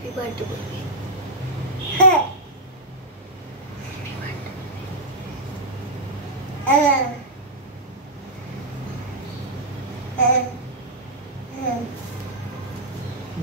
Happy birthday বলবি।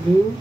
Good.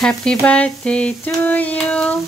Happy birthday to you.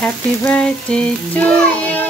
Happy birthday to you.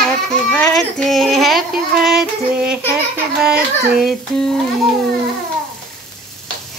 Happy birthday, happy birthday, happy birthday to you.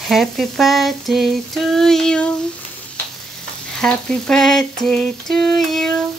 Happy birthday to you. Happy birthday to you.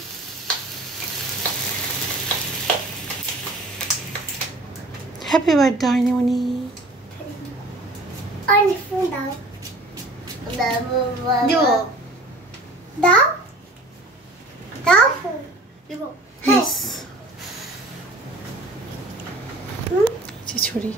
Happy birthday, Arnie. Arnie, phone down. Down. Down. Down. Yes. Chichuri.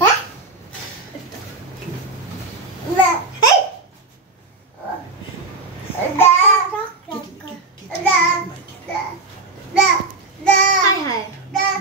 Huh? Hey.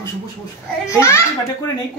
বসো বসো বসো এই happy birthday করে নেই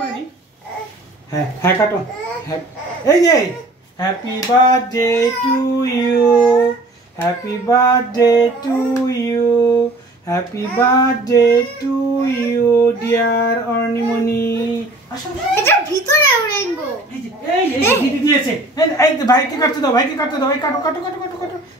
হ্যাঁ হ্যাঁ কাটো এই যে happy birthday to you happy birthday to you happy birthday to you dear Arnimoni আসো এটা ভিতরে রেইনবো এই দিদি দিয়েছে এই ভাইকে কাটতে দাও এই কাটো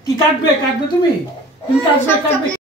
কি কাটবে তুমি কাটবে